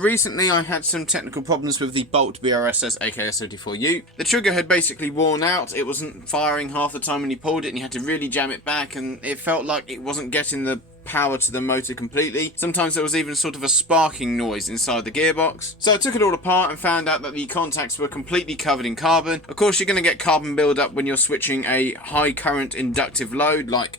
Recently I had some technical problems with the BOLT BRSS AKS74U. The trigger had basically worn out, it wasn't firing half the time when you pulled it and you had to really jam it back, and it felt like it wasn't getting the power to the motor completely. Sometimes there was even sort of a sparking noise inside the gearbox. So I took it all apart and found out that the contacts were completely covered in carbon. Of course, you're going to get carbon buildup when you're switching a high current inductive load like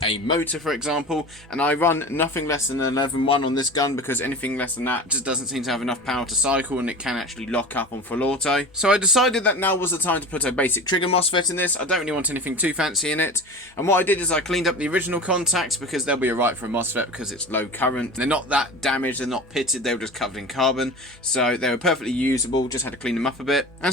a motor, for example, and I run nothing less than 11.1 on this gun because anything less than that just doesn't seem to have enough power to cycle, and it can actually lock up on full auto. So I decided that now was the time to put a basic trigger MOSFET in this. I don't really want anything too fancy in it, and what I did is I cleaned up the original contacts because they'll be alright for a MOSFET because it's low current. They're not that damaged, they're not pitted, they were just covered in carbon, so they were perfectly usable, just had to clean them up a bit. And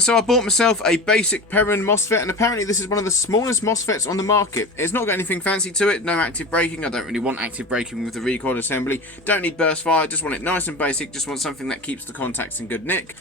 so I bought myself a basic Perun MOSFET, and apparently this is one of the smallest MOSFETs on the market. It's not got anything fancy to it, no active braking. I don't really want active braking with the recoil assembly, don't need burst fire, just want it nice and basic, just want something that keeps the contacts in good nick.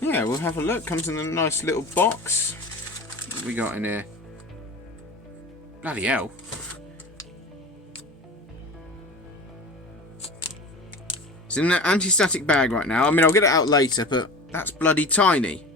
Yeah, we'll have a look. Comes in a nice little box. What we got in here? Bloody hell. It's in an anti-static bag right now. I mean, I'll get it out later, but that's bloody tiny.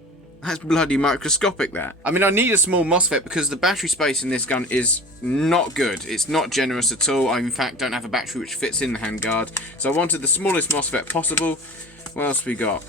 That's bloody microscopic, that. I mean, I need a small MOSFET because the battery space in this gun is not good. It's not generous at all. I, in fact, don't have a battery which fits in the handguard. So I wanted the smallest MOSFET possible. What else we got?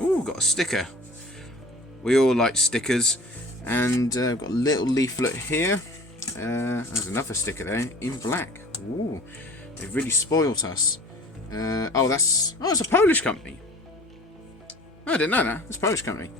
Ooh, got a sticker. We all like stickers. And we've got a little leaflet here. There's another sticker there in black. Ooh, they've really spoilt us. It's a Polish company. Oh, I didn't know that. It's a Polish company.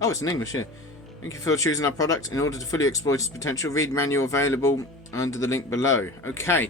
Oh, it's in English here. Thank you for choosing our product. In order to fully exploit its potential, read manual available under the link below. Okay,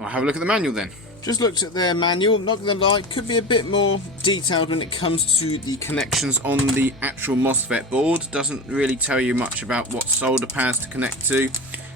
I'll have a look at the manual then. Just looked at their manual. Not gonna lie, could be a bit more detailed when it comes to the connections on the actual MOSFET board. Doesn't really tell you much about what solder pads to connect to.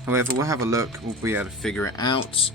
However, we'll have a look. We'll be able to figure it out.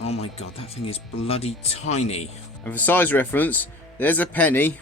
Oh my god, that thing is bloody tiny. And for size reference, there's a penny,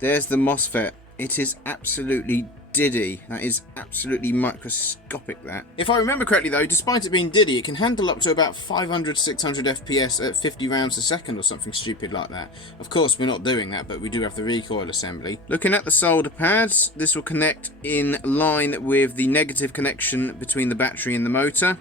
there's the MOSFET. It is absolutely diddy. That is absolutely microscopic, that. If I remember correctly though, despite it being diddy, it can handle up to about 500-600 FPS at 50 rounds a second or something stupid like that. Of course, we're not doing that, but we do have the recoil assembly. Looking at the solder pads, this will connect in line with the negative connection between the battery and the motor.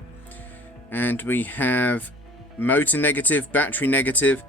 And we have motor negative, battery negative,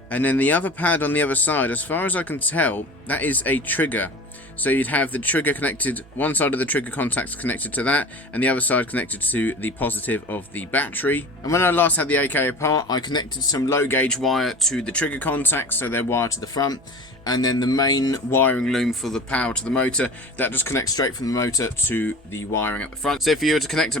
and then the other pad on the other side, as far as I can tell, that is a trigger. So you'd have the trigger connected, one side of the trigger contacts connected to that, and the other side connected to the positive of the battery. And when I last had the AK apart, I connected some low gauge wire to the trigger contacts, so they're wired to the front, and then the main wiring loom for the power to the motor, that just connects straight from the motor to the wiring at the front. So if you were to connect a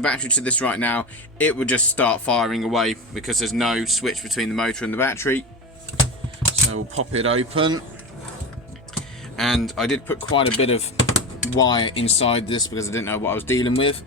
battery to this right now, it would just start firing away because there's no switch between the motor and the battery. So we'll pop it open. And I did put quite a bit of wire inside this because I didn't know what I was dealing with.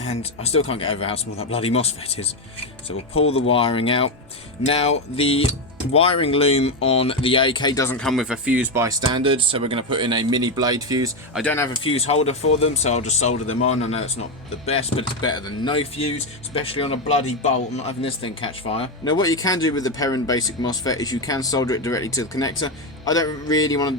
And I still can't get over how small that bloody MOSFET is. So we'll pull the wiring out. Now, the wiring loom on the AK doesn't come with a fuse by standard, so we're going to put in a mini blade fuse. I don't have a fuse holder for them, so I'll just solder them on. I know it's not the best, but it's better than no fuse, especially on a bloody bolt. I'm not having this thing catch fire. Now, what you can do with the Perun basic MOSFET is you can solder it directly to the connector. I don't really want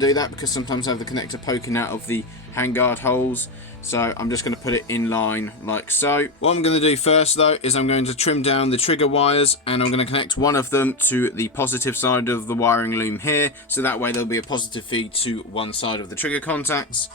to do that because sometimes I have the connector poking out of the handguard holes. So I'm just going to put it in line like so. What I'm going to do first though is I'm going to trim down the trigger wires, and I'm going to connect one of them to the positive side of the wiring loom here, so that way there'll be a positive feed to one side of the trigger contacts.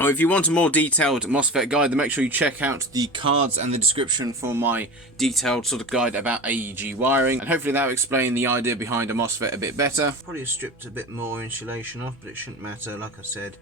Oh, if you want a more detailed MOSFET guide, then make sure you check out the cards and the description for my detailed sort of guide about AEG wiring, and hopefully that will explain the idea behind a MOSFET a bit better. Probably stripped a bit more insulation off, but it shouldn't matter. Like I said,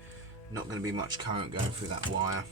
not going to be much current going through that wire,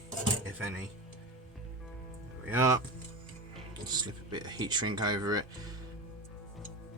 if any. There we are. Slip a bit of heat shrink over it.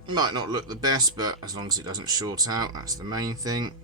Might not look the best, but as long as it doesn't short out, that's the main thing.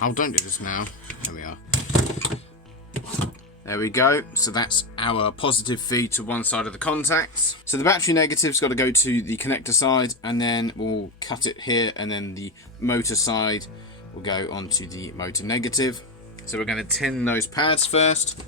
Oh, don't do this now. There we are. There we go. So that's our positive feed to one side of the contacts. So the battery negative's got to go to the connector side, and then we'll cut it here, and then the motor side will go onto the motor negative. So we're going to tin those pads first.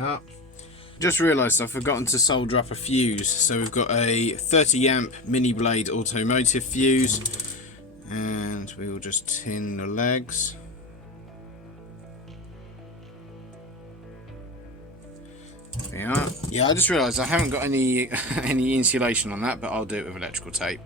are. Just realised I've forgotten to solder up a fuse. So we've got a 30 amp mini blade automotive fuse, and we will just tin the legs. There we are. Yeah, I just realised I haven't got any insulation on that, but I'll do it with electrical tape.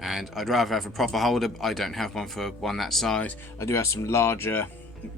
And I'd rather have a proper holder, but I don't have one for one that size. I do have some larger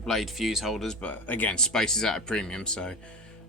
blade fuse holders, but again, space is at a premium, so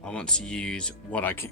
I want to use what I can,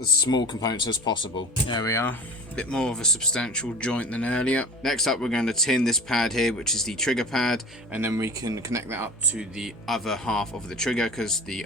as small components as possible. There we are, a bit more of a substantial joint than earlier. Next up, we're going to tin this pad here, which is the trigger pad, and then we can connect that up to the other half of the trigger, because the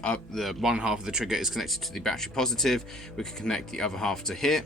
one half of the trigger is connected to the battery positive. We can connect the other half to here.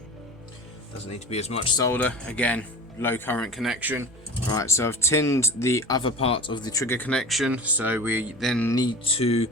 Doesn't need to be as much solder. Again, low current connection. Right, so I've tinned the other part of the trigger connection, so we then need to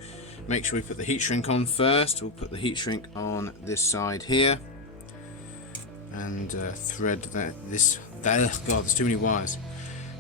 make sure we put the heat shrink on first. We'll put the heat shrink on this side here and thread that. God, there's too many wires.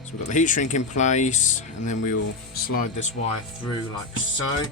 So we've got the heat shrink in place, and then we will slide this wire through like so.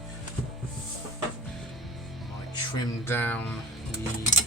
Might trim down the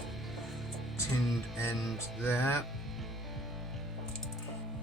tinned end there.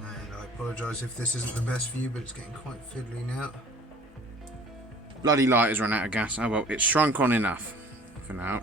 And I apologise if this isn't the best view, but it's getting quite fiddly now. Bloody light has run out of gas. Oh well, it's shrunk on enough for now.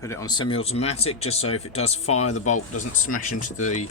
Put it on semi-automatic, just so if it does fire, the bolt doesn't smash into the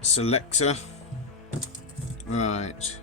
selector. Right.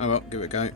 Oh well, give it a go.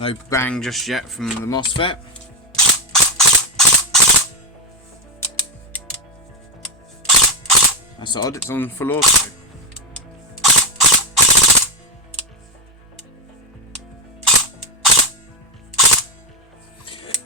No bang just yet from the MOSFET. That's odd, it's on full auto.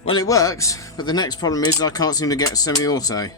Well, it works, but the next problem is I can't seem to get semi-auto.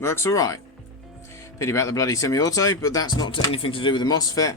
Works alright. Pity about the bloody semi-auto, but that's not anything to do with the MOSFET.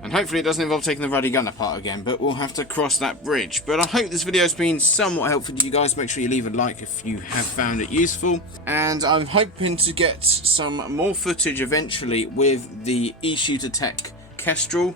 And hopefully it doesn't involve taking the ruddy gun apart again, but we'll have to cross that bridge. But I hope this video has been somewhat helpful to you guys. Make sure you leave a like if you have found it useful. And I'm hoping to get some more footage eventually with the eShooter Tech Kestrel.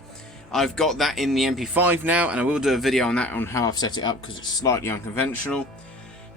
I've got that in the MP5 now, and I will do a video on that, on how I've set it up, because it's slightly unconventional.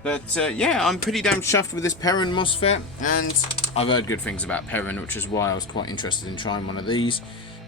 But yeah, I'm pretty damn chuffed with this Perun MOSFET, and I've heard good things about Perun, which is why I was quite interested in trying one of these.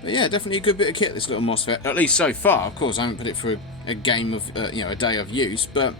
But yeah, definitely a good bit of kit, this little MOSFET, at least so far. Of course, I haven't put it through a game of, a day of use, but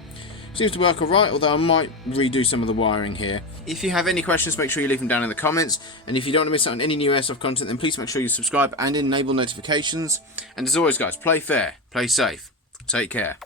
seems to work alright, although I might redo some of the wiring here. If you have any questions, make sure you leave them down in the comments, and if you don't want to miss out on any new Airsoft content, then please make sure you subscribe and enable notifications. And as always guys, play fair, play safe, take care.